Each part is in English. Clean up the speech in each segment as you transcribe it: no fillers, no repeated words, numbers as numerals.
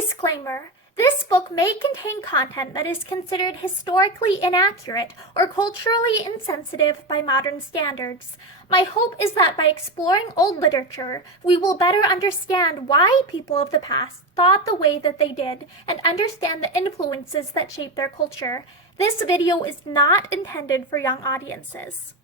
Disclaimer: this book may contain content that is considered historically inaccurate or culturally insensitive by modern standards. My hope is that by exploring old literature, we will better understand why people of the past thought the way that they did and understand the influences that shape their culture. This video is not intended for young audiences.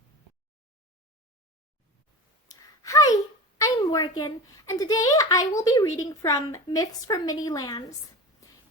Hi, I'm Morgan, and today I will be reading from Myths from Many Lands.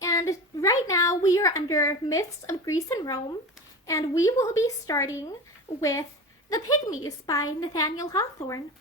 And right now we are under Myths of Greece and Rome, and we will be starting with The Pygmies by Nathaniel Hawthorne.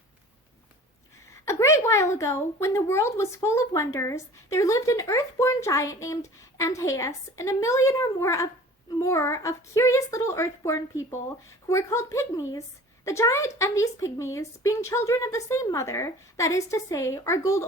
A great while ago, when the world was full of wonders, there lived an earthborn giant named Antaeus, and 1,000,000 or more of curious little earthborn people who were called Pygmies. The giant and these Pygmies, being children of the same mother, that is to say, our good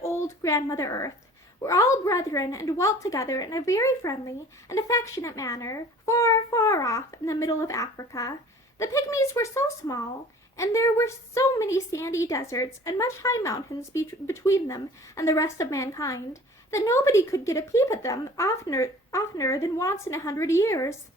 old grandmother Earth, were all brethren and dwelt together in a very friendly and affectionate manner, far, far off in the middle of Africa. The Pygmies were so small, and there were so many sandy deserts and much high mountains between them and the rest of mankind, that nobody could get a peep at them oftener than once in 100 years.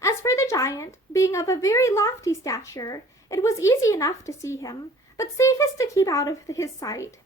As for the giant, being of a very lofty stature, it was easy enough to see him, but safest to keep out of his sight.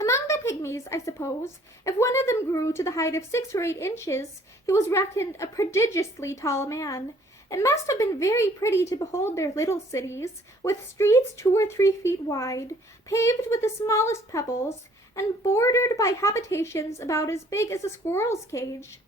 Among the Pygmies, I suppose, if one of them grew to the height of 6 or 8 inches, he was reckoned a prodigiously tall man. It must have been very pretty to behold their little cities, with streets 2 or 3 feet wide, paved with the smallest pebbles, and bordered by habitations about as big as a squirrel's cage.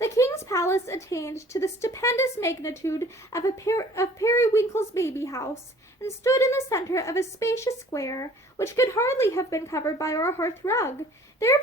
The king's palace attained to the stupendous magnitude of Periwinkle's baby house, and stood in the center of a spacious square, which could hardly have been covered by our hearth rug. Their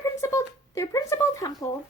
principal temple,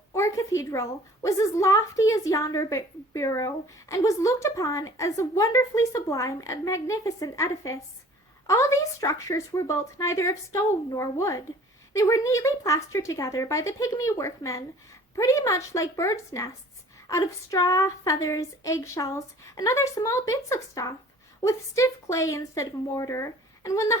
or cathedral, was as lofty as yonder bureau, and was looked upon as a wonderfully sublime and magnificent edifice. All these structures were built neither of stone nor wood. They were neatly plastered together by the pygmy workmen, pretty much like birds' nests, out of straw, feathers, eggshells, and other small bits of stuff, with stiff clay instead of mortar, and when the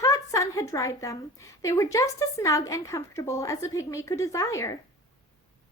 hot sun had dried them, they were just as snug and comfortable as a pygmy could desire.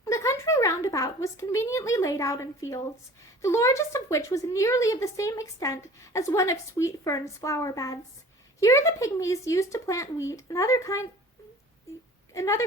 The country round about was conveniently laid out in fields, the largest of which was nearly of the same extent as one of Sweet Fern's flower beds. Here the Pygmies used to plant wheat and other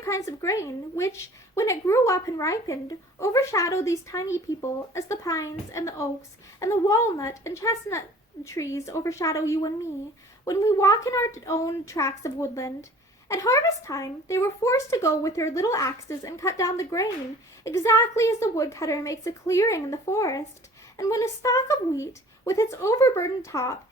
kinds of grain, which, when it grew up and ripened, overshadowed these tiny people as the pines and the oaks and the walnut and chestnut trees overshadow you and me when we walk in our own tracts of woodland. At harvest time, they were forced to go with their little axes and cut down the grain, exactly as the woodcutter makes a clearing in the forest, and when a stalk of wheat, with its overburdened top,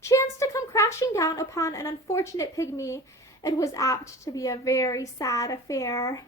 chanced to come crashing down upon an unfortunate pygmy, it was apt to be a very sad affair.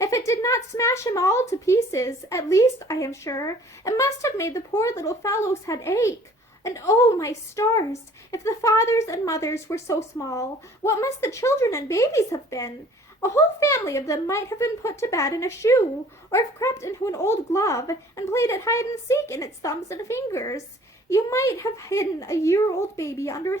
If it did not smash him all to pieces, at least, I am sure, it must have made the poor little fellow's head ache. And oh, my stars, if the fathers and mothers were so small, what must the children and babies have been? A whole family of them might have been put to bed in a shoe, or have crept into an old glove and played at hide-and-seek in its thumbs and fingers. You might have hidden a year-old baby under a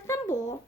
thimble.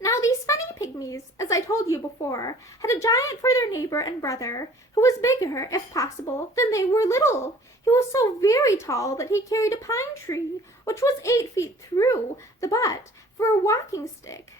Now these funny Pygmies, as I told you before, had a giant for their neighbor and brother, who was bigger, if possible, than they were little. He was so very tall that he carried a pine tree, which was 8 feet through the butt, for a walking stick.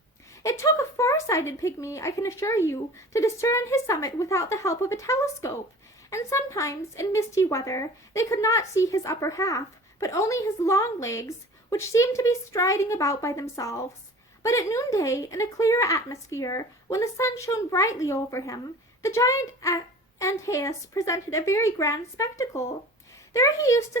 It took a far-sighted pygmy, I can assure you, to discern his summit without the help of a telescope, and sometimes, in misty weather, they could not see his upper half, but only his long legs, which seemed to be striding about by themselves. But at noonday, in a clearer atmosphere, when the sun shone brightly over him, the giant Antaeus presented a very grand spectacle. There he used to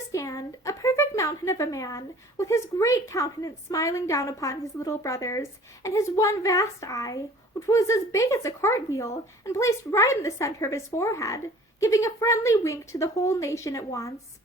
stand, a perfect mountain of a man, with his great countenance smiling down upon his little brothers, and his one vast eye, which was as big as a cartwheel, and placed right in the center of his forehead, giving a friendly wink to the whole nation at once.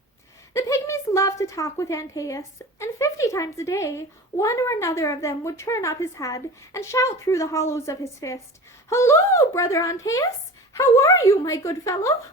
The Pygmies loved to talk with Antaeus, and 50 times a day, one or another of them would turn up his head and shout through the hollows of his fist, "Hello, brother Antaeus! How are you, my good fellow?"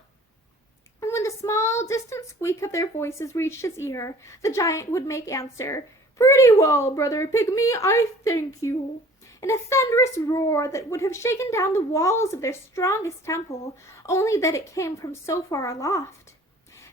And when the small, distant squeak of their voices reached his ear, the giant would make answer, "Pretty well, brother Pygmy, I thank you." in a thunderous roar that would have shaken down the walls of their strongest temple, only that it came from so far aloft.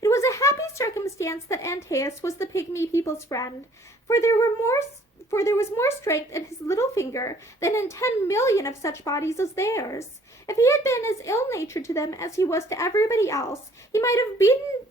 It was a happy circumstance that Antaeus was the pygmy people's friend, for there was more strength in his little finger than in 10,000,000 of such bodies as theirs. If he had been as ill-natured to them as he was to everybody else, he might have beaten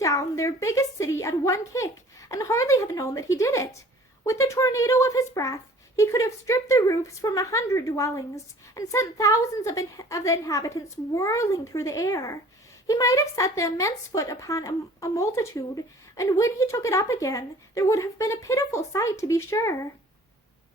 down their biggest city at one kick, and hardly have known that he did it. With the tornado of his breath, he could have stripped the roofs from 100 dwellings, and sent thousands of the inhabitants whirling through the air. He might have set the immense foot upon a multitude, and when he took it up again, there would have been a pitiful sight, to be sure.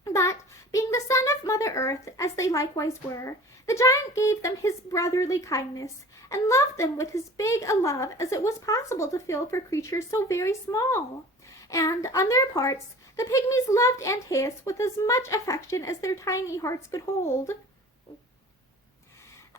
But, being the son of Mother Earth, as they likewise were, the giant gave them his brotherly kindness, and loved them with as big a love as it was possible to feel for creatures so very small. And, on their parts, the pygmies loved Antaeus with as much affection as their tiny hearts could hold.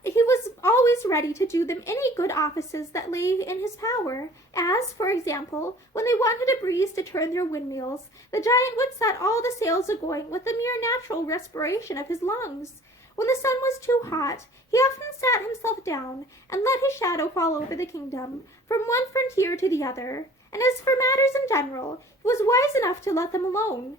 He was always ready to do them any good offices that lay in his power, as, for example, when they wanted a breeze to turn their windmills, the giant would set all the sails a-going with the mere natural respiration of his lungs. When the sun was too hot, he often sat himself down and let his shadow fall over the kingdom, from one frontier to the other. And as for matters in general, he was wise enough to let them alone,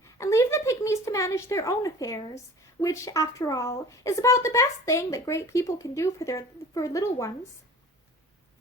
and leave the pygmies to manage their own affairs, which, after all, is about the best thing that great people can do for little ones.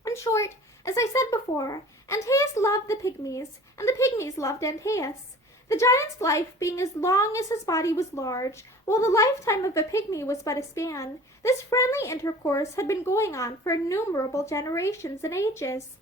In short, as I said before, Antaeus loved the pygmies, and the pygmies loved Antaeus. The giant's life being as long as his body was large, while the lifetime of a pygmy was but a span, this friendly intercourse had been going on for innumerable generations and ages.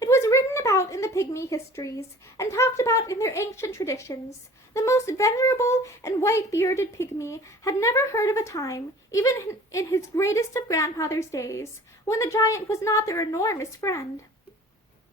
It was written about in the pygmy histories, and talked about in their ancient traditions. The most venerable and white-bearded pygmy had never heard of a time, even in his greatest of grandfather's days, when the giant was not their enormous friend.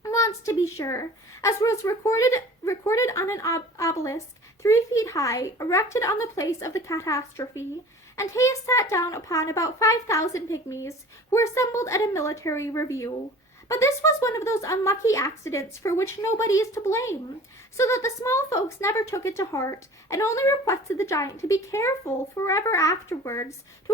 Once, to be sure, as was recorded on an obelisk 3 feet high, erected on the place of the catastrophe, Antaeus sat down upon about 5,000 pygmies, who were assembled at a military review. But this was one of those unlucky accidents for which nobody is to blame, so that the small folks never took it to heart, and only requested the giant to be careful forever afterwards to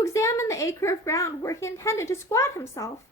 examine the acre of ground where he intended to squat himself.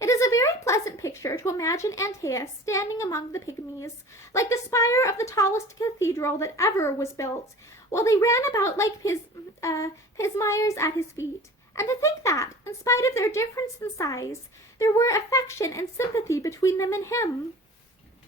It is a very pleasant picture to imagine Antaeus standing among the pygmies, like the spire of the tallest cathedral that ever was built, while they ran about like pismires at his feet. And to think that, in spite of their difference in size, there were affection and sympathy between them and him.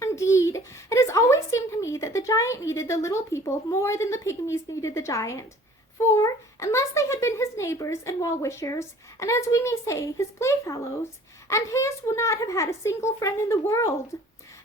Indeed, it has always seemed to me that the giant needed the little people more than the pygmies needed the giant. For, unless they had been his neighbors and well-wishers, and as we may say, his playfellows, Antaeus would not have had a single friend in the world.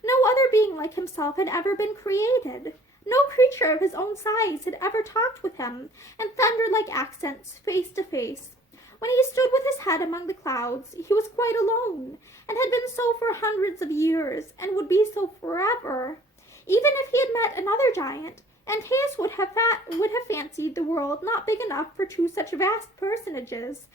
No other being like himself had ever been created. No creature of his own size had ever talked with him, in thunder-like accents, face to face. When he stood with his head among the clouds, he was quite alone, and had been so for hundreds of years, and would be so forever. Even if he had met another giant, Antaeus would have fancied the world not big enough for 2 such vast personages,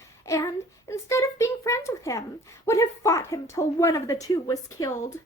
and, instead of being friends with him, would have fought him till one of the 2 was killed.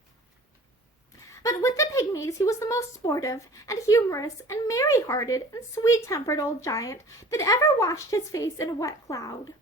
But with the pygmies he was the most sportive, and humorous, and merry-hearted, and sweet-tempered old giant that ever washed his face in a wet cloud.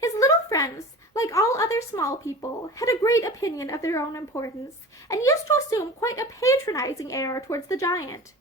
His little friends, like all other small people, had a great opinion of their own importance, and used to assume quite a patronizing air towards the giant.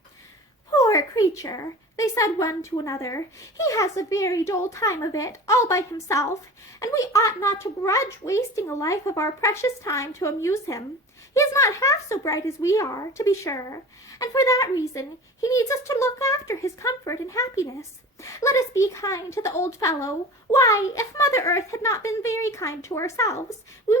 "Poor creature," they said one to another, "he has a very dull time of it, all by himself, and we ought not to grudge wasting a life of our precious time to amuse him. He is not half so bright as we are, to be sure, and for that reason he needs us to look after his comfort and happiness. Let us be kind to the old fellow. Why, if Mother Earth had not been very kind to ourselves, we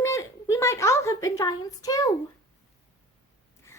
might all have been giants too."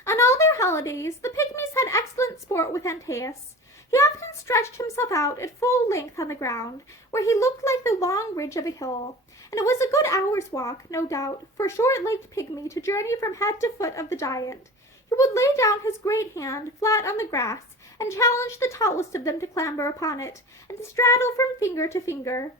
On all their holidays, the pygmies had excellent sport with Antaeus. He often stretched himself out at full length on the ground, where he looked like the long ridge of a hill, and it was a good hour's walk, no doubt, for a short-legged pygmy to journey from head to foot of the giant. He would lay down his great hand flat on the grass, and challenge the tallest of them to clamber upon it, and straddle from finger to finger.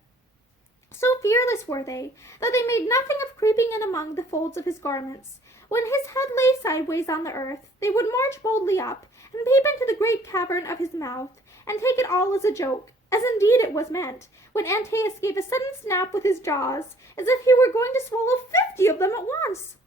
So fearless were they, that they made nothing of creeping in among the folds of his garments. When his head lay sideways on the earth, they would march boldly up, and peep into the great cavern of his mouth, and take it all as a joke, as indeed it was meant, when Antaeus gave a sudden snap with his jaws, as if he were going to swallow 50 of them at once.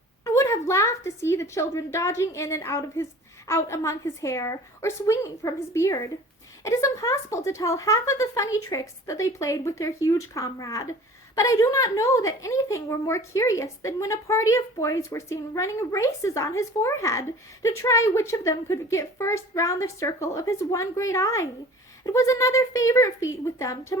I would have laughed to see the children dodging in and out among his hair, or swinging from his beard. It is impossible to tell half of the funny tricks that they played with their huge comrade, but I do not know that anything were more curious than when a party of boys were seen running races on his forehead to try which of them could get first round the circle of his one great eye. It was another favorite feat with them to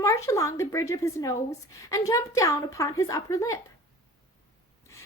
march along the bridge of his nose and jump down upon his upper lip.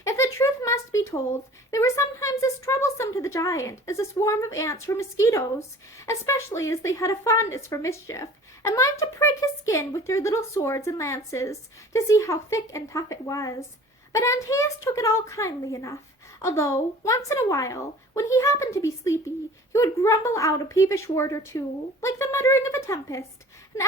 If the truth must be told, they were sometimes as troublesome to the giant as a swarm of ants or mosquitoes, especially as they had a fondness for mischief, and liked to prick his skin with their little swords and lances, to see how thick and tough it was. But Antaeus took it all kindly enough, although, once in a while, when he happened to be sleepy, he would grumble out a peevish word or two, like the muttering of a tempest, and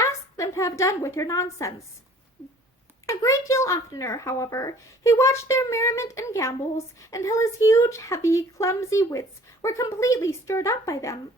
ask them to have done with their nonsense. A great deal oftener, however, he watched their merriment and gambols until his huge, heavy, clumsy wits were completely stirred up by them.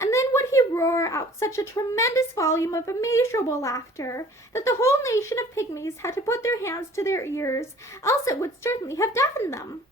And then would he roar out such a tremendous volume of immeasurable laughter that the whole nation of Pygmies had to put their hands to their ears, else it would certainly have deafened them.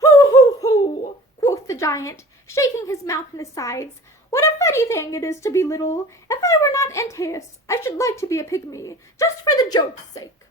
"Hoo, hoo, hoo!" quoth the giant, shaking his mountainous sides. "What a funny thing it is to be little! If I were not Antaeus, I should like to be a pygmy, just for the joke's sake."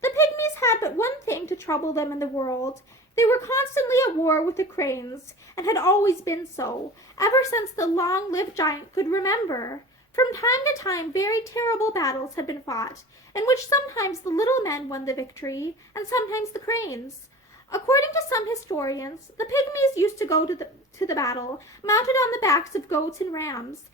The Pygmies had but one thing to trouble them in the world. They were constantly at war with the cranes, and had always been so, ever since the long-lived giant could remember. From time to time very terrible battles had been fought, in which sometimes the little men won the victory, and sometimes the cranes. According to some historians, the Pygmies used to go to the battle, mounted on the backs of goats and rams,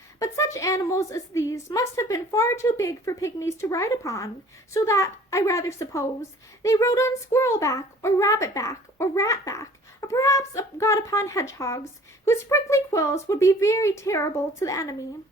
but such animals as these must have been far too big for Pygmies to ride upon, so that, I rather suppose, they rode on squirrel-back, or rabbit-back, or rat-back, or perhaps got upon hedgehogs, whose prickly quills would be very terrible to the enemy.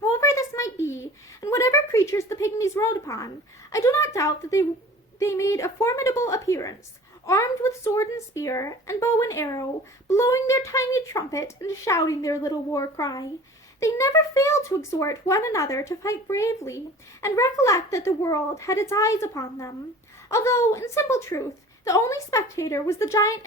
However this might be, and whatever creatures the Pygmies rode upon, I do not doubt that they made a formidable appearance, armed with sword and spear, and bow and arrow, blowing their tiny trumpet and shouting their little war cry. They never failed to exhort one another to fight bravely, and recollect that the world had its eyes upon them, although, in simple truth, the only spectator was the giant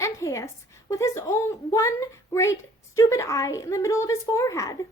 Antaeus, with his own one great stupid eye in the middle of his forehead.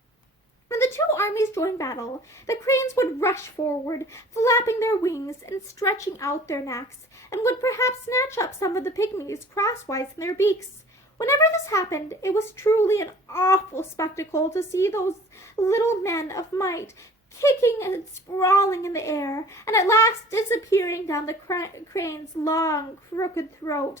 When the two armies joined battle, the cranes would rush forward, flapping their wings and stretching out their necks, and would perhaps snatch up some of the Pygmies crosswise in their beaks. Whenever this happened, it was truly an awful spectacle to see those little men of might kicking and sprawling in the air, and at last disappearing down the crane's long, crooked throat,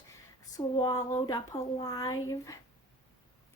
swallowed up alive.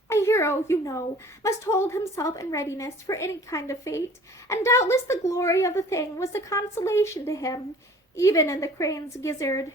A hero, you know, must hold himself in readiness for any kind of fate, and doubtless the glory of the thing was a consolation to him, even in the crane's gizzard.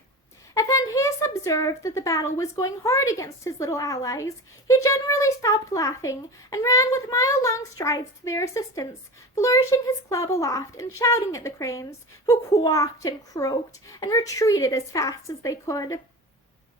If Antaeus observed that the battle was going hard against his little allies, he generally stopped laughing, and ran with mile-long strides to their assistance, flourishing his club aloft and shouting at the cranes, who quacked and croaked, and retreated as fast as they could.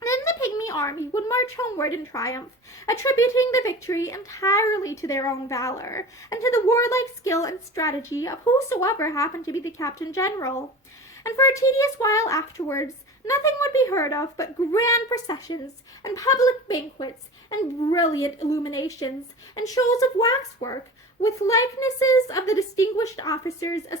Then the Pygmy army would march homeward in triumph, attributing the victory entirely to their own valor, and to the warlike skill and strategy of whosoever happened to be the captain general. And for a tedious while afterwards, nothing would be heard of but grand processions, and public banquets, and brilliant illuminations, and shows of waxwork, with likenesses of the distinguished officers as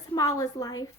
small as life.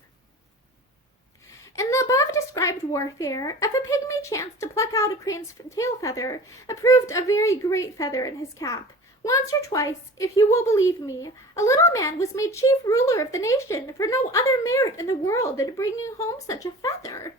In the above-described warfare, if a Pygmy chanced to pluck out a crane's tail feather, it proved a very great feather in his cap. Once or twice, if you will believe me, a little man was made chief ruler of the nation for no other merit in the world than bringing home such a feather.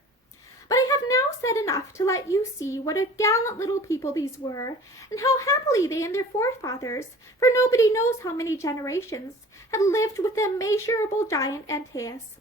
But I have now said enough to let you see what a gallant little people these were, and how happily they and their forefathers, for nobody knows how many generations, had lived with the immeasurable giant Antaeus.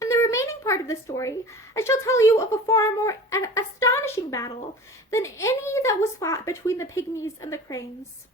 In the remaining part of the story, I shall tell you of a far more astonishing battle than any that was fought between the Pygmies and the cranes.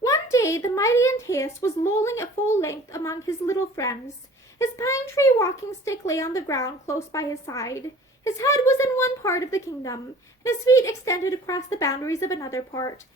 One day the mighty Antaeus was lolling at full length among his little friends. His pine-tree walking stick lay on the ground close by his side. His head was in one part of the kingdom, and his feet extended across the boundaries of another part.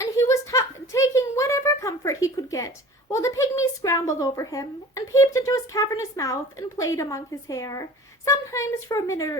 and he was taking whatever comfort he could get, while the pygmies scrambled over him, and peeped into his cavernous mouth, and played among his hair. Sometimes for a minute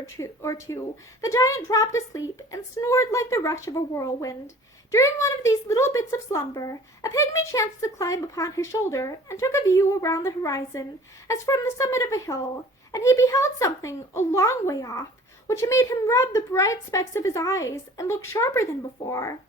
or two, the giant dropped asleep, and snored like the rush of a whirlwind. During one of these little bits of slumber, a pygmy chanced to climb upon his shoulder, and took a view around the horizon, as from the summit of a hill, and he beheld something a long way off, which made him rub the bright specks of his eyes, and look sharper than before.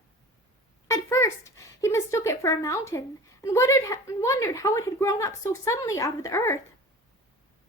At first, he mistook it for a mountain, and wondered how it had grown up so suddenly out of the earth.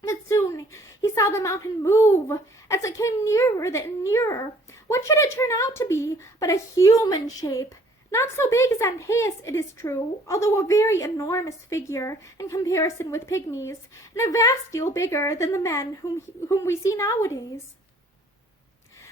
But soon he saw the mountain move as it came nearer and nearer. What should it turn out to be but a human shape? Not so big as Antaeus, it is true, although a very enormous figure in comparison with pygmies, and a vast deal bigger than the men whom we see nowadays.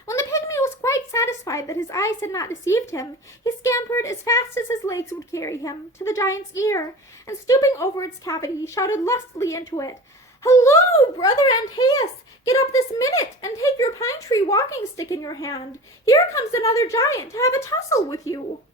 When the pygmy was quite satisfied that his eyes had not deceived him, he scampered as fast as his legs would carry him to the giant's ear, and stooping over its cavity, shouted lustily into it, "Hello, brother Antaeus! Get up this minute, and take your pine tree walking stick in your hand. Here comes another giant to have a tussle with you."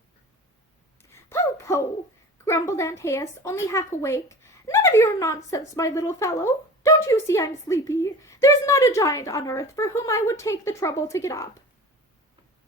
"Poh, poh," grumbled Antaeus, only half awake. "None of your nonsense, my little fellow. Don't you see I'm sleepy? There's not a giant on earth for whom I would take the trouble to get up."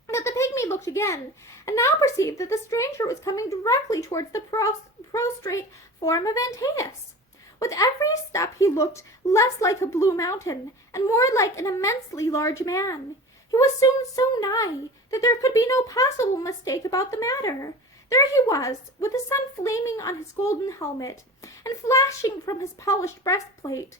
But the pygmy looked again, and now perceived that the stranger was coming directly towards the prostrate form of Antaeus. With every step he looked less like a blue mountain, and more like an immensely large man. He was soon so nigh that there could be no possible mistake about the matter. There he was, with the sun flaming on his golden helmet, and flashing from his polished breastplate.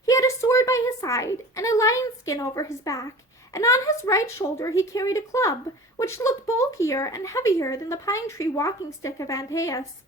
He had a sword by his side, and a lion's skin over his back, and on his right shoulder he carried a club, which looked bulkier and heavier than the pine tree walking stick of Antaeus.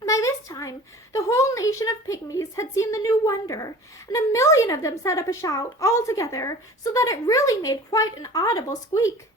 By this time, the whole nation of pygmies had seen the new wonder, and 1,000,000 of them set up a shout all together, so that it really made quite an audible squeak.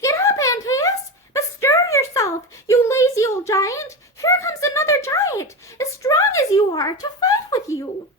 "Get up, Antaeus! Bestir yourself, you lazy old giant! Here comes another giant, as strong as you are, to fight with you!"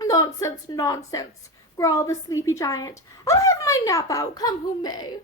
"Nonsense, nonsense!" growled the sleepy giant. "I'll have my nap out, come who may."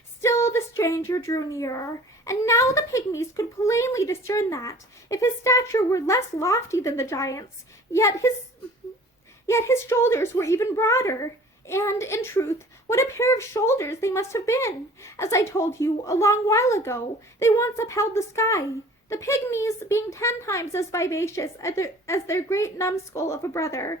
Still the stranger drew nearer, and now the pygmies could plainly discern that, if his stature were less lofty than the giant's, yet his shoulders were even broader. And, in truth, what a pair of shoulders they must have been! As I told you a long while ago, they once upheld the sky. The pygmies, being 10 times as vivacious as their great numbskull of a brother,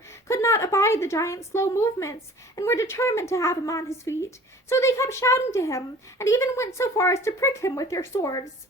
could not abide the giant's slow movements, and were determined to have him on his feet. So they kept shouting to him, and even went so far as to prick him with their swords.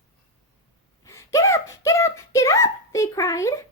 "Get up! Get up! Get up!" they cried.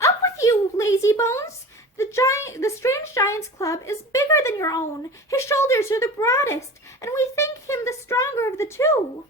"Up with you, lazy bones! The strange giant's club is bigger than your own. His shoulders are the broadest, and we think him the stronger of the two."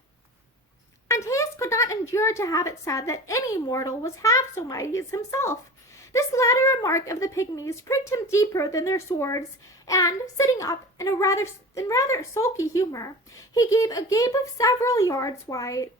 Antaeus could not endure to have it said that any mortal was half so mighty as himself. This latter remark of the pygmies pricked him deeper than their swords, and, sitting up in rather sulky humor, he gave a gape of several yards wide,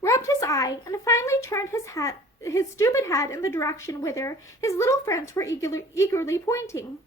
rubbed his eye, and finally turned his stupid head in the direction whither his little friends were eagerly pointing.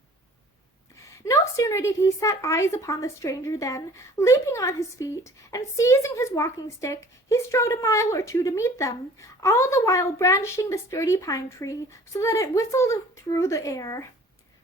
No sooner did he set eyes upon the stranger than, leaping on his feet, and seizing his walking stick, he strode a mile or two to meet them, all the while brandishing the sturdy pine tree, so that it whistled through the air.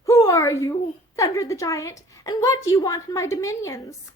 "Who are you?" thundered the giant, "and what do you want in my dominions?"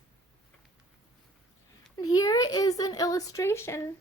And here is an illustration,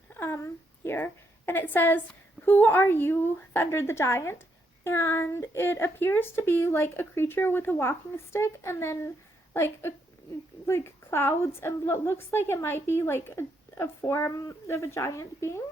here, and it says, "Who are you?" thundered the giant. And it appears to be like a creature with a walking stick, and then like clouds, and what looks like it might be like a form of a giant being.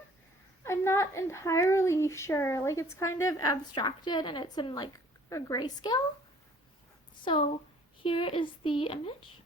I'm not entirely sure. Like, it's kind of abstracted, and it's in like a grayscale. So here is the image.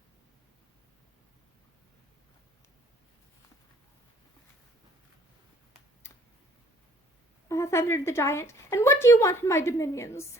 Thundered the giant, "and what do you want in my dominions?"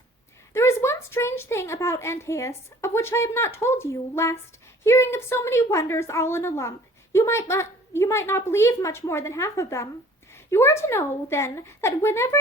"There is one strange thing about Antaeus, of which I have not told you, lest, hearing of so many wonders all in a lump, you might not believe much more than half of them. You are to know, then, that whenever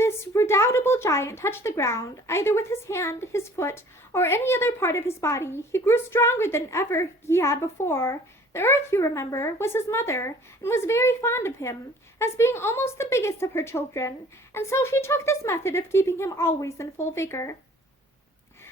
this redoubtable giant touched the ground, either with his hand, his foot, or any other part of his body, he grew stronger than ever he had before. The earth, you remember, was his mother, and was very fond of him, as being almost the biggest of her children, and so she took this method of keeping him always in full vigor.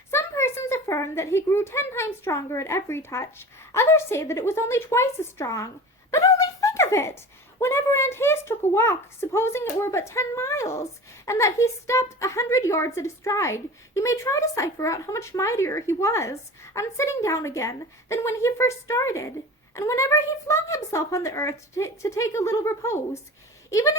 Some persons affirm that he grew 10 times stronger at every touch. Others say that it was only twice as strong. But only think of it! Whenever Antaeus took a walk, supposing it were but 10 miles, and that he stepped 100 yards at a stride, you may try to cipher out how much mightier he was, on sitting down again, than when he first started. And whenever he flung himself on the earth to take a little repose, even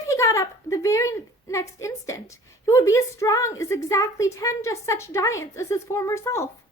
if he got up the very next instant, he would be as strong as exactly 10 just such giants as his former self.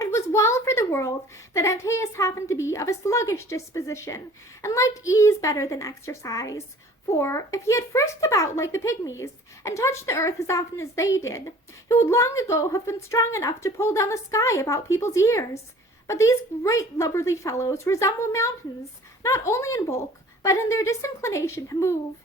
It was well for the world that Antaeus happened to be of a sluggish disposition, and liked ease better than exercise, for if he had frisked about like the Pygmies, and touched the earth as often as they did, he would long ago have been strong enough to pull down the sky about people's ears. But these great lubberly fellows resemble mountains, not only in bulk, but in their disinclination to move.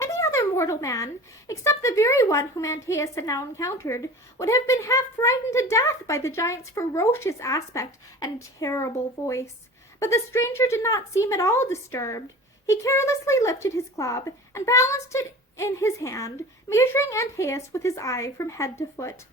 Any other mortal man, except the very one whom Antaeus had now encountered, would have been half frightened to death by the giant's ferocious aspect and terrible voice. But the stranger did not seem at all disturbed. He carelessly lifted his club and balanced it in his hand, measuring Antaeus with his eye from head to foot,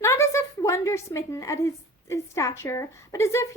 not as if wonder-smitten at his stature, but as if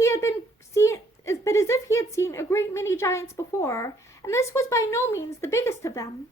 he had seen a great many giants before, and this was by no means the biggest of them.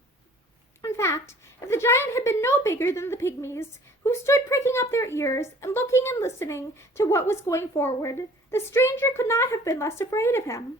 In fact, if the giant had been no bigger than the Pygmies, who stood pricking up their ears and looking and listening to what was going forward, the stranger could not have been less afraid of him.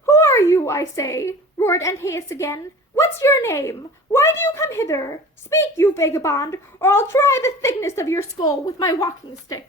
"Who are you, I say?" roared Antaeus again. "What's your name? Why do you come hither? Speak, you vagabond, or I'll try the thickness of your skull with my walking stick."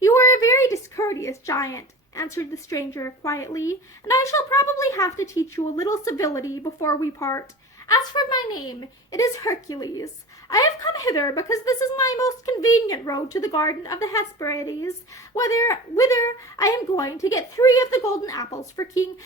"You are a very discourteous giant," answered the stranger quietly, "and I shall probably have to teach you a little civility before we part. As for my name, it is Hercules. I have come hither because this is my most convenient road to the garden of the Hesperides, whither I am going to get 3 of the golden apples for King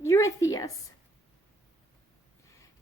Eurystheus."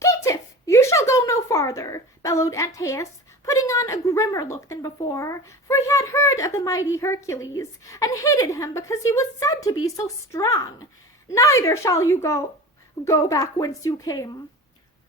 "Caitiff, you shall go no farther," bellowed Antaeus, putting on a grimmer look than before, for he had heard of the mighty Hercules, and hated him because he was said to be so strong. "Neither shall you go back whence you came."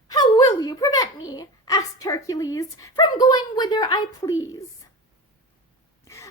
"How will you prevent me," asked Hercules, "from going whither I please?"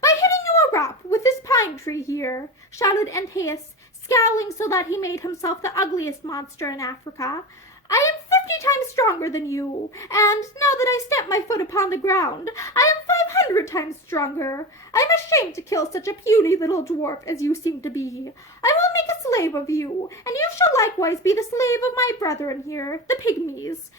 "By hitting you a rap with this pine tree here," shouted Antaeus, scowling so that he made himself the ugliest monster in Africa. "I am 50 times stronger than you, and now that I step my foot upon the ground, I am 500 times stronger. I am ashamed to kill such a puny little dwarf as you seem to be. I will make a slave of you, and you shall likewise be the slave of my brethren here, the Pygmies.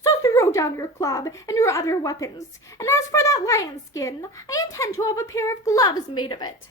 So throw down your club and your other weapons, and as for that lion's skin, I intend to have a pair of gloves made of it."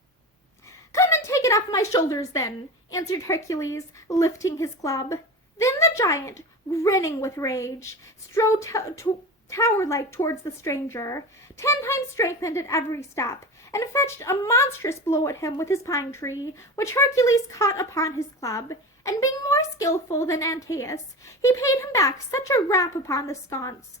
"Come and take it off my shoulders, then," answered Hercules, lifting his club. Then the giant, grinning with rage, strode tower-like towards the stranger, 10 times strengthened at every step, and fetched a monstrous blow at him with his pine tree, which Hercules caught upon his club, and being more skillful than Antaeus, he paid him back such a rap upon the sconce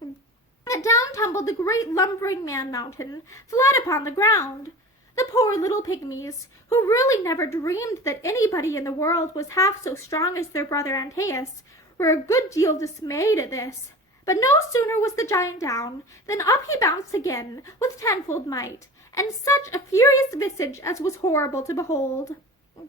that down tumbled the great lumbering man-mountain, flat upon the ground. The poor little Pygmies, who really never dreamed that anybody in the world was half so strong as their brother Antaeus, were a good deal dismayed at this. But no sooner was the giant down, than up he bounced again, with tenfold might, and such a furious visage as was horrible to behold. He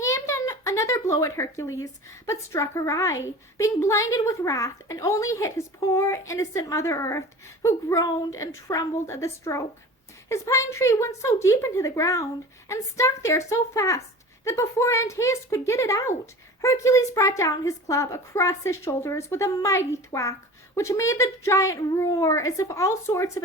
aimed another blow at Hercules, but struck awry, being blinded with wrath, and only hit his poor, innocent Mother Earth, who groaned and trembled at the stroke. His pine tree went so deep into the ground, and stuck there so fast, that before Antaeus could get it out, Hercules brought down his club across his shoulders with a mighty thwack, which made the giant roar as if all sorts of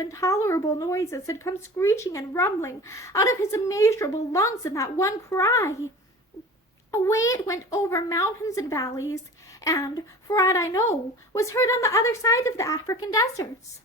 intolerable noises had come screeching and rumbling out of his immeasurable lungs in that one cry. Away it went over mountains and valleys, and, for aught I know, was heard on the other side of the African deserts.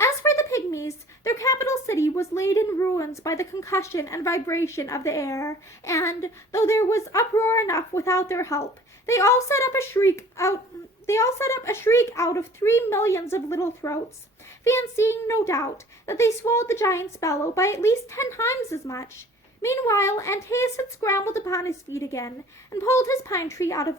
As for the Pygmies, their capital city was laid in ruins by the concussion and vibration of the air, and, though there was uproar enough without their help, they all set up a shriek out they all set up a shriek out of 3 millions of little throats, fancying, no doubt, that they swallowed the giant's bellow by at least 10 times as much. Meanwhile, Antaeus had scrambled upon his feet again, and pulled his pine tree out of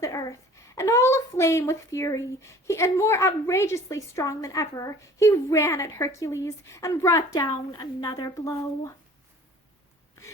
the earth, and all aflame with fury, and more outrageously strong than ever, he ran at Hercules, and brought down another blow.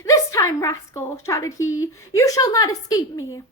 "This time, rascal," shouted he, "you shall not escape me."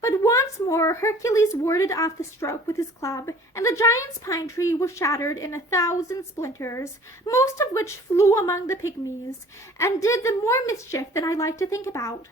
But once more Hercules warded off the stroke with his club, and the giant's pine tree was shattered in 1,000 splinters, most of which flew among the Pygmies, and did them more mischief than I like to think about.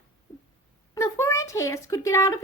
Before Antaeus could get out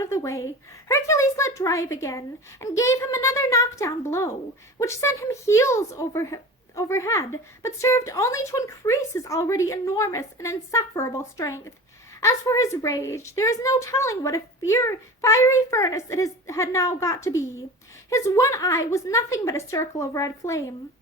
of the way, Hercules let drive again, and gave him another knockdown blow, which sent him heels overhead, but served only to increase his already enormous and insufferable strength. As for his rage, there is no telling what a fiery furnace it had now got to be. His one eye was nothing but a circle of red flame.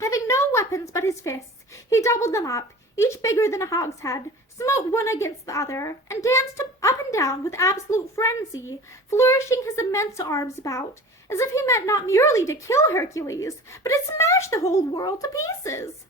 Having no weapons but his fists, he doubled them up, each bigger than a hogshead, smote one against the other, and danced up and down with absolute frenzy, flourishing his immense arms about, as if he meant not merely to kill Hercules, but to smash the whole world to pieces.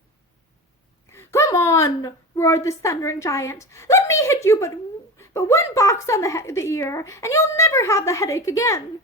"Come on," roared this thundering giant. "Let me hit you but one box on the ear, and you'll never have the headache again."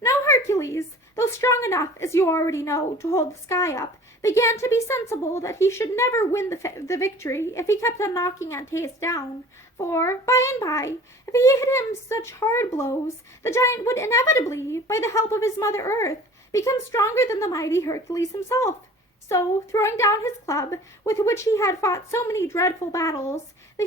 Now Hercules, though strong enough, as you already know, to hold the sky up, began to be sensible that he should never win the victory if he kept on knocking Antaeus down, for, by and by, if he hit him such hard blows, the giant would inevitably, by the help of his Mother Earth, become stronger than the mighty Hercules himself. So, throwing down his club, with which he had fought so many dreadful battles, the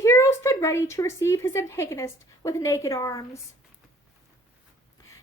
hero stood ready to receive his antagonist with naked arms.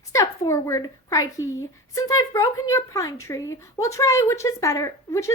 "Step forward," cried he. "Since I've broken your pine tree, we'll try which is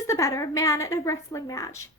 the better man at a wrestling match."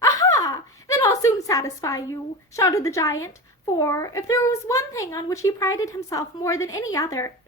"Aha! Then I'll soon satisfy you," shouted the giant, for, if there was one thing on which he prided himself more than any another,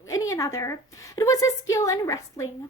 it was his skill in wrestling.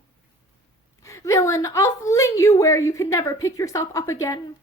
"Villain, I'll fling you where you can never pick yourself up again."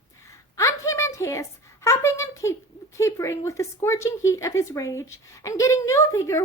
On came Antaeus, hopping and capering with the scorching heat of his rage, and getting new vigor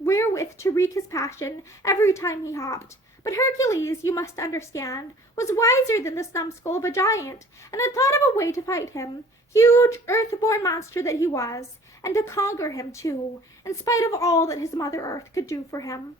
wherewith to wreak his passion every time he hopped. But Hercules, you must understand, was wiser than this numbskull of a giant, and had thought of a way to fight him, huge, earth-born monster that he was, and to conquer him, too, in spite of all that his Mother Earth could do for him.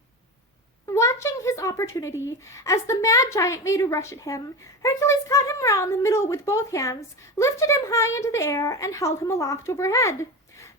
Watching his opportunity, as the mad giant made a rush at him, Hercules caught him round the middle with both hands, lifted him high into the air, and held him aloft overhead.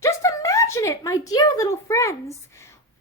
Just imagine it, my dear little friends!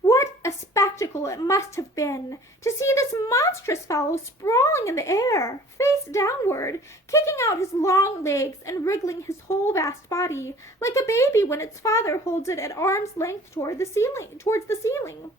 What a spectacle it must have been to see this monstrous fellow sprawling in the air, face downward, kicking out his long legs and wriggling his whole vast body, like a baby when its father holds it at arm's length towards the ceiling.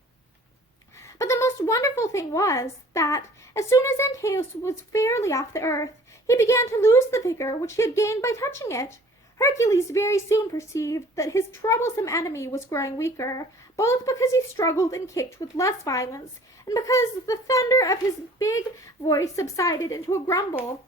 But the most wonderful thing was that, as soon as Antaeus was fairly off the earth, he began to lose the vigor which he had gained by touching it. Hercules very soon perceived that his troublesome enemy was growing weaker, both because he struggled and kicked with less violence, and because the thunder of his big voice subsided into a grumble.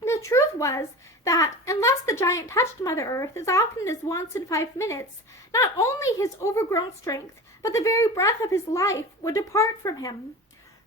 The truth was that, unless the giant touched Mother Earth as often as once in 5 minutes, not only his overgrown strength, but the very breath of his life would depart from him.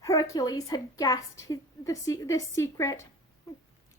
Hercules had guessed this secret,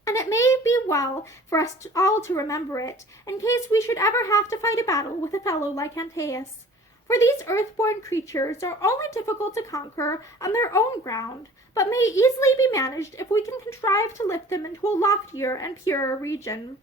and it may be well for us all to remember it, in case we should ever have to fight a battle with a fellow like Antaeus. For these earth-born creatures are only difficult to conquer on their own ground, but may easily be managed if we can contrive to lift them into a loftier and purer region.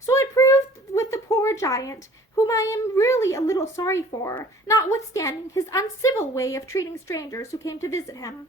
So it proved with the poor giant, whom I am really a little sorry for, notwithstanding his uncivil way of treating strangers who came to visit him.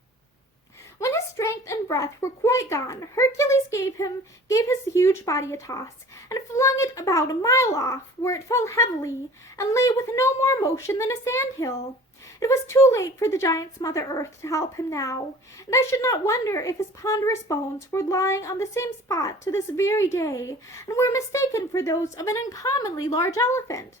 When his strength and breath were quite gone, Hercules gave his huge body a toss, and flung it about a mile off, where it fell heavily, and lay with no more motion than a sandhill. It was too late for the giant's Mother Earth to help him now, and I should not wonder if his ponderous bones were lying on the same spot to this very day, and were mistaken for those of an uncommonly large elephant.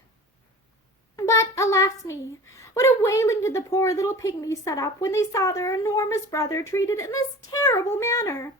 But, alas me, what a wailing did the poor little Pygmies set up when they saw their enormous brother treated in this terrible manner!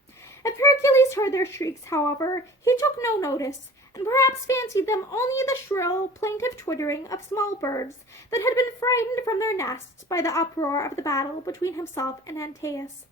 If Hercules heard their shrieks, however, he took no notice, and perhaps fancied them only the shrill, plaintive twittering of small birds that had been frightened from their nests by the uproar of the battle between himself and Antaeus.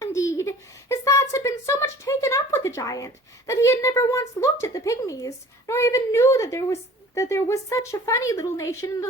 Indeed, his thoughts had been so much taken up with the giant that he had never once looked at the Pygmies, nor even knew that there was such a funny little nation in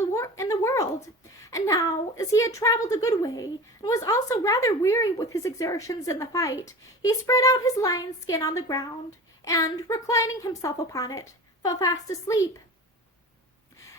the world. And now, as he had traveled a good way, and was also rather weary with his exertions in the fight, he spread out his lion's skin on the ground, and, reclining himself upon it, fell fast asleep.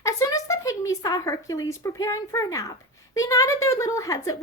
As soon as the Pygmies saw Hercules preparing for a nap, they nodded their little heads at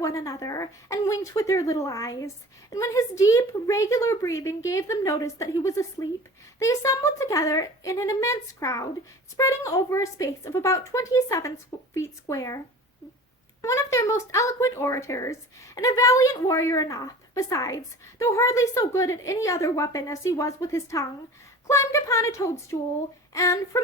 one another, and winked with their little eyes. And when his deep, regular breathing gave them notice that he was asleep, they assembled together in an immense crowd, spreading over a space of about 27 feet square. One of their most eloquent orators, and a valiant warrior enough, besides, though hardly so good at any other weapon as he was with his tongue, climbed upon a toadstool, and, from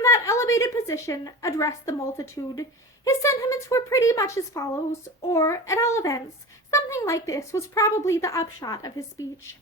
that elevated position, addressed the multitude. His sentiments were pretty much as follows, or, at all events, something like this was probably the upshot of his speech.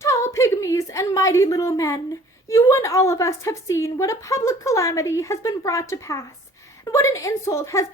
Tall Pygmies and mighty little men, you and all of us have seen what a public calamity has been brought to pass, and what an insult has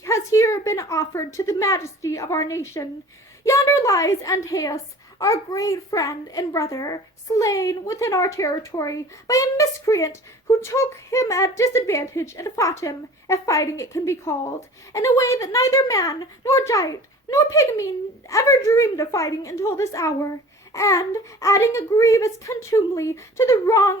here been offered to the majesty of our nation. Yonder lies Antaeus, our great friend and brother, slain within our territory by a miscreant who took him at disadvantage and fought him, if fighting it can be called, in a way that neither man, nor giant, nor pygmy ever dreamed of fighting until this hour. And, adding a grievous contumely to the wrong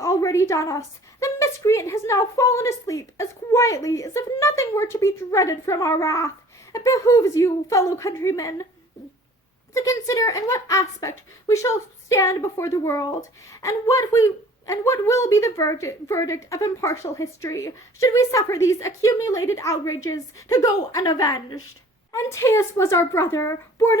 already done us, the miscreant has now fallen asleep as quietly as if nothing were to be dreaded from our wrath. It behooves you, fellow countrymen, to consider in what aspect we shall stand before the world, and what will be the verdict of impartial history, should we suffer these accumulated outrages to go unavenged. Antaeus was our brother, born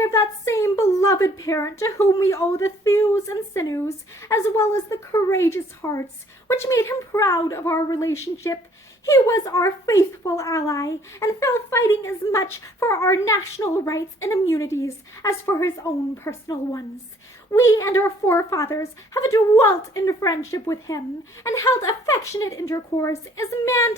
of that same beloved parent to whom we owe the thews and sinews, as well as the courageous hearts, which made him proud of our relationship. He was our faithful ally, and fell fighting as much for our national rights and immunities as for his own personal ones. We and our forefathers have dwelt in friendship with him, and held affectionate intercourse as man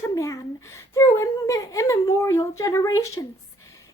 to man through immemorial generations.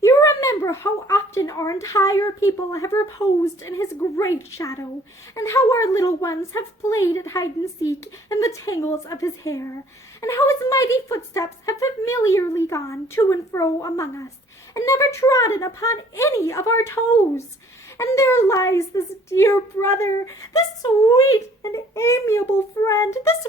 You remember how often our entire people have reposed in his great shadow, and how our little ones have played at hide-and-seek in the tangles of his hair, and how his mighty footsteps have familiarly gone to and fro among us, and never trodden upon any of our toes. And there lies this dear brother, this sweet and amiable friend, this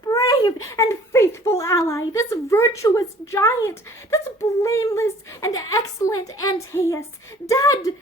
brave and faithful ally, this virtuous giant, this blameless and excellent Antaeus, dead,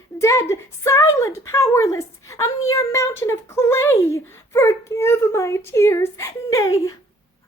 silent, powerless, a mere mountain of clay. Forgive my tears, nay,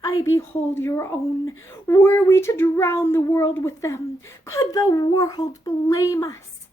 I behold your own. Were we to drown the world with them, could the world blame us?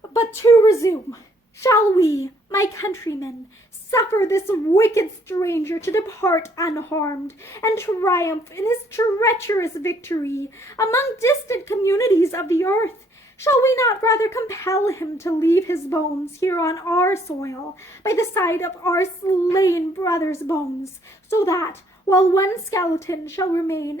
But to resume, shall we, my countrymen, suffer this wicked stranger to depart unharmed, and triumph in his treacherous victory among distant communities of the earth? Shall we not rather compel him to leave his bones here on our soil, by the side of our slain brother's bones, so that, while one skeleton shall remain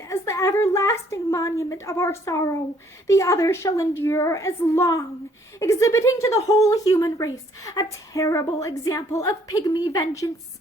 as the everlasting monument of our sorrow, the other shall endure as long, exhibiting to the whole human race a terrible example of pygmy vengeance?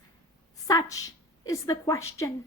Such is the question.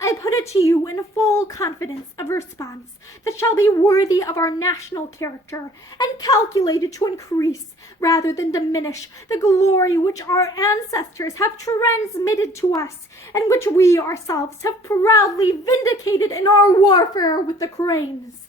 I put it to you in full confidence of response that shall be worthy of our national character, and calculated to increase, rather than diminish, the glory which our ancestors have transmitted to us, and which we ourselves have proudly vindicated in our warfare with the cranes.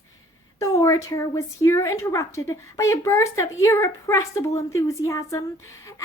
The orator was here interrupted by a burst of irrepressible enthusiasm,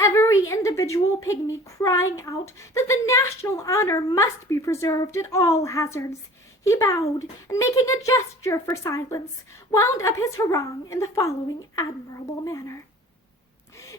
every individual pygmy crying out that the national honor must be preserved at all hazards. He bowed, and making a gesture for silence, wound up his harangue in the following admirable manner.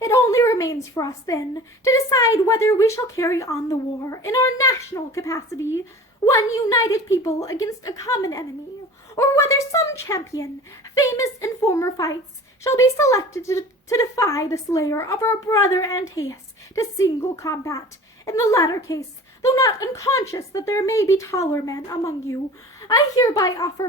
It only remains for us, then, to decide whether we shall carry on the war in our national capacity, one united people against a common enemy, or whether some champion, famous in former fights, shall be selected to defy the slayer of our brother Antaeus to single combat, In the latter case, though not unconscious that there may be taller men among you, I hereby offer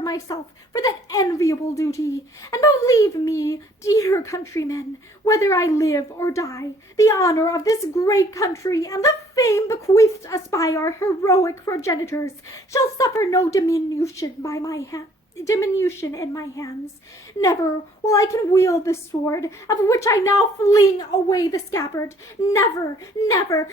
myself for that enviable duty, and believe me, dear countrymen, whether I live or die, the honor of this great country and the fame bequeathed us by our heroic progenitors shall suffer no diminution in my hands. Never, while I can wield this sword, of which I now fling away the scabbard, never, never,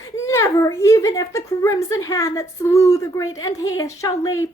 never, even if the crimson hand that slew the great Antaeus shall lay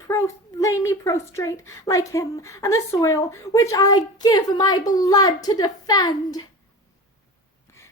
me prostrate like him on the soil which I give my blood to defend.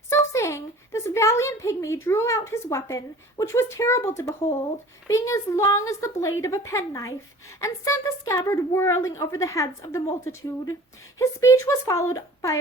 So saying, this valiant pygmy drew out his weapon, which was terrible to behold, being as long as the blade of a penknife, and sent the scabbard whirling over the heads of the multitude. His speech was followed by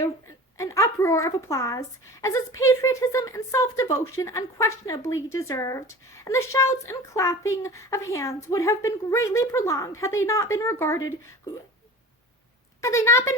an uproar of applause, as his patriotism and self-devotion unquestionably deserved, and the shouts and clapping of hands would have been greatly prolonged had they not been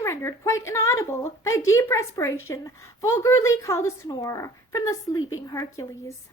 rendered quite inaudible by a deep respiration, vulgarly called a snore, from the sleeping Hercules.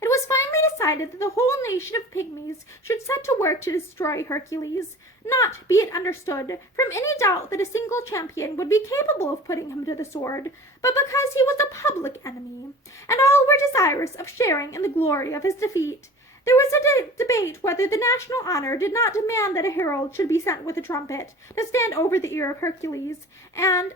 It was finally decided that the whole nation of pygmies should set to work to destroy Hercules, not, be it understood, from any doubt that a single champion would be capable of putting him to the sword, but because he was a public enemy, and all were desirous of sharing in the glory of his defeat. There was a debate whether the national honor did not demand that a herald should be sent with a trumpet to stand over the ear of Hercules, and,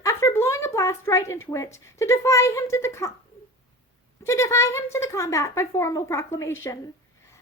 after blowing a blast right into it, to defy him to the combat by formal proclamation.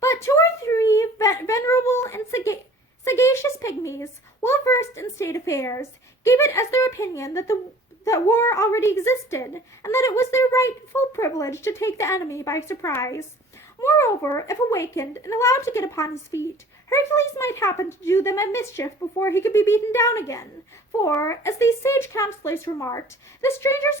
But 2 or 3 venerable and sagacious pygmies, well versed in state affairs, gave it as their opinion that war already existed, and that it was their rightful privilege to take the enemy by surprise. Moreover, if awakened and allowed to get upon his feet, Hercules might happen to do them a mischief before he could be beaten down again, for, as these sage counselors remarked, the stranger's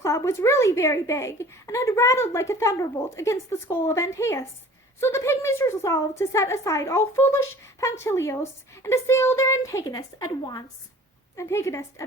club was really very big, and had rattled like a thunderbolt against the skull of Antaeus. So the pygmies resolved to set aside all foolish punctilios, and assail their antagonist at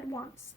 once.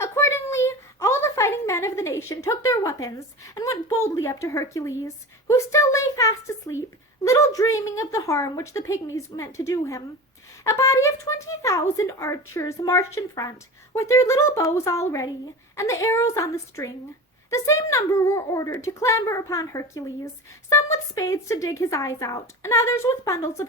Accordingly, all the fighting men of the nation took their weapons, and went boldly up to Hercules, who still lay fast asleep, little dreaming of the harm which the pygmies meant to do him. A body of 20,000 archers marched in front, with their little bows all ready, and the arrows on the string. The same number were ordered to clamber upon Hercules, some with spades to dig his eyes out, and others with bundles of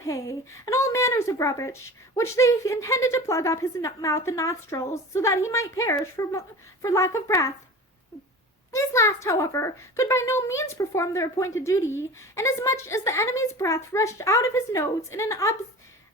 hay, and all manners of rubbish, which they intended to plug up his mouth and nostrils, so that he might perish for lack of breath. These last, however, could by no means perform their appointed duty, inasmuch as the enemy's breath rushed out of his nose in an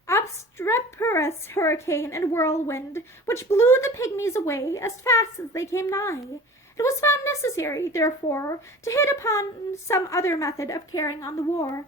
obstreperous hurricane and whirlwind, which blew the pygmies away as fast as they came nigh. It was found necessary, therefore, to hit upon some other method of carrying on the war.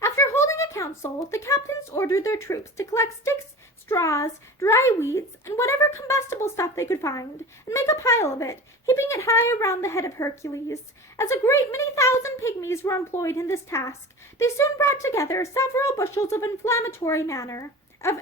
After holding a council, the captains ordered their troops to collect sticks, straws, dry weeds, and whatever combustible stuff they could find, and make a pile of it, heaping it high around the head of Hercules. As a great many thousand pygmies were employed in this task, they soon brought together several bushels of inflammatory matter, and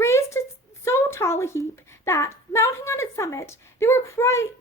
raised so tall a heap that, mounting on its summit, they were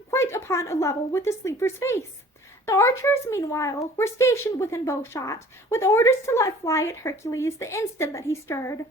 quite upon a level with the sleeper's face. The archers, meanwhile, were stationed within bowshot, with orders to let fly at Hercules the instant that he stirred.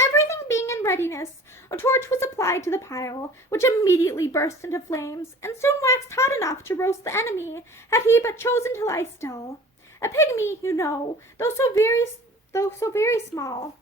Everything being in readiness, a torch was applied to the pile, which immediately burst into flames, and soon waxed hot enough to roast the enemy, had he but chosen to lie still. A pygmy, you know, though so very small,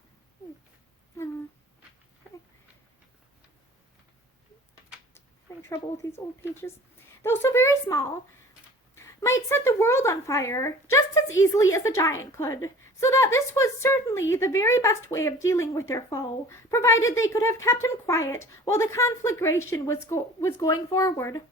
having trouble with these old pages, though so very small, might set the world on fire just as easily as a giant could, so that this was certainly the very best way of dealing with their foe, provided they could have kept him quiet while the conflagration was going forward.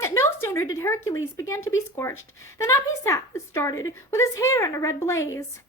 Yet no sooner did Hercules begin to be scorched than up he started, with his hair in a red blaze.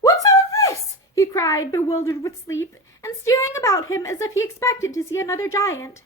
"What's all this?" he cried, bewildered with sleep, and staring about him as if he expected to see another giant.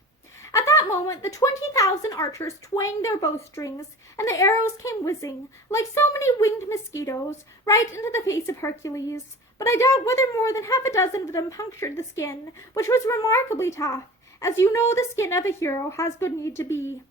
At that moment the 20,000 archers twanged their bowstrings, and the arrows came whizzing, like so many winged mosquitoes, right into the face of Hercules. But I doubt whether more than half a dozen of them punctured the skin, which was remarkably tough, as you know the skin of a hero has good need to be.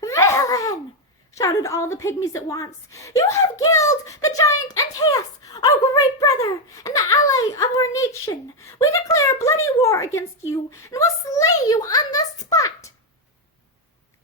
"Villain!" shouted all the pygmies at once. "You have killed the giant Antaeus, our great brother, and the ally of our nation. We declare bloody war against you, and will slay you on the spot."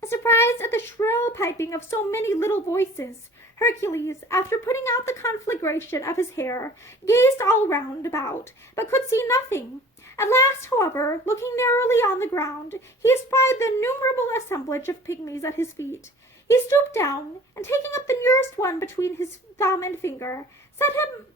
Surprised at the shrill piping of so many little voices, Hercules, after putting out the conflagration of his hair, gazed all round about, but could see nothing. At last, however, looking narrowly on the ground, he espied the innumerable assemblage of pygmies at his feet. He stooped down, and taking up the nearest one between his thumb and finger, set him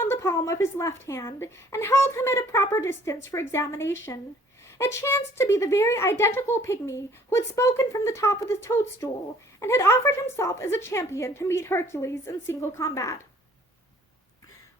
on the palm of his left hand, and held him at a proper distance for examination. It chanced to be the very identical pygmy who had spoken from the top of the toadstool, and had offered himself as a champion to meet Hercules in single combat.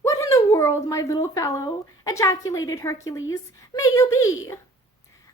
"What in the world, my little fellow," ejaculated Hercules, "may you be?"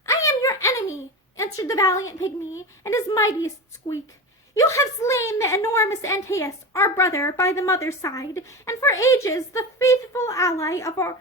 "I am your enemy," answered the valiant pygmy in his mightiest squeak. "You have slain the enormous Antaeus, our brother by the mother's side, and for ages the faithful ally of our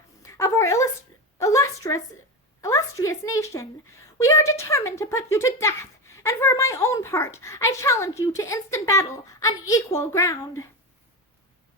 illustrious nation. We are determined to put you to death, and for my own part, I challenge you to instant battle on equal ground."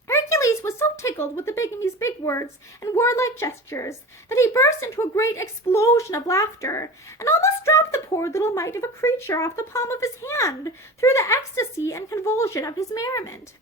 Hercules was so tickled with the pygmy's big words and warlike gestures that he burst into a great explosion of laughter, and almost dropped the poor little mite of a creature off the palm of his hand through the ecstasy and convulsion of his merriment.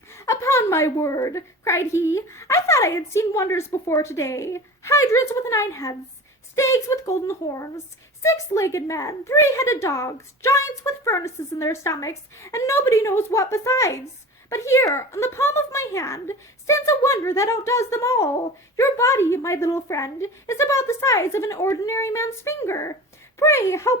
"Upon my word," cried he, "I thought I had seen wonders before today. Hydras with 9 heads, stags with golden horns, 6-legged men, 3-headed dogs, giants with furnaces in their stomachs, and nobody knows what besides. But here, on the palm of my hand, stands a wonder that outdoes them all. Your body, my little friend, is about the size of an ordinary man's finger. Pray, how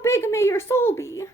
big may your soul be?"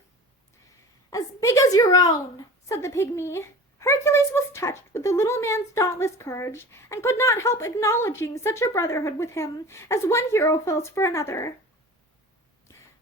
"As big as your own," said the pygmy. Hercules was touched with the little man's dauntless courage, and could not help acknowledging such a brotherhood with him as one hero feels for another.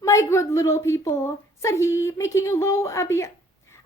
"My good little people," said he, making a low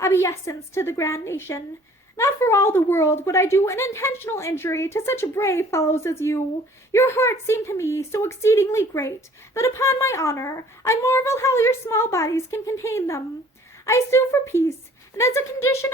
obeisance to the grand nation, "not for all the world would I do an intentional injury to such brave fellows as you. Your hearts seem to me so exceedingly great that upon my honor I marvel how your small bodies can contain them. I sue for peace, and as a condition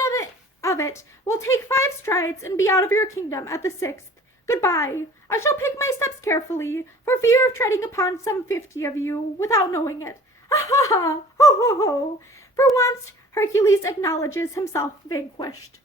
of it will take 5 strides and be out of your kingdom at the 6th. Goodbye. I shall pick my steps carefully, for fear of treading upon some 50 of you without knowing it. Ha ha ha! Ho ho ho!" For once Hercules acknowledges himself vanquished.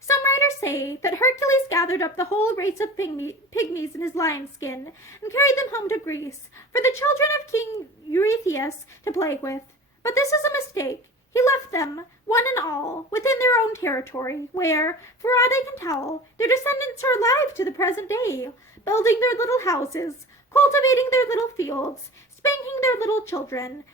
Some writers say that Hercules gathered up the whole race of pygmies in his lion's skin and carried them home to Greece for the children of King Eurystheus to play with. But this is a mistake. He left them, one and all, within their own territory, where, for aught I can tell, their descendants are alive to the present day, building their little houses, cultivating their little fields, spanking their little children,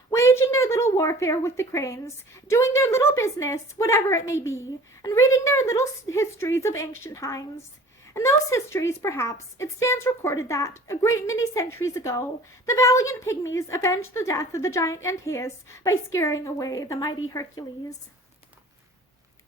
waging their little warfare with the cranes, doing their little business, whatever it may be, and reading their little histories of ancient times. In those histories, perhaps, it stands recorded that, a great many centuries ago, the valiant pygmies avenged the death of the giant Antaeus by scaring away the mighty Hercules.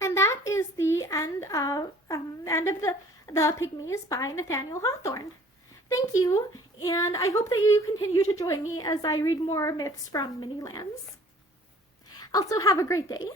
And that is the end of the Pygmies by Nathaniel Hawthorne. Thank you, and I hope that you continue to join me as I read more myths from many lands. Also, have a great day.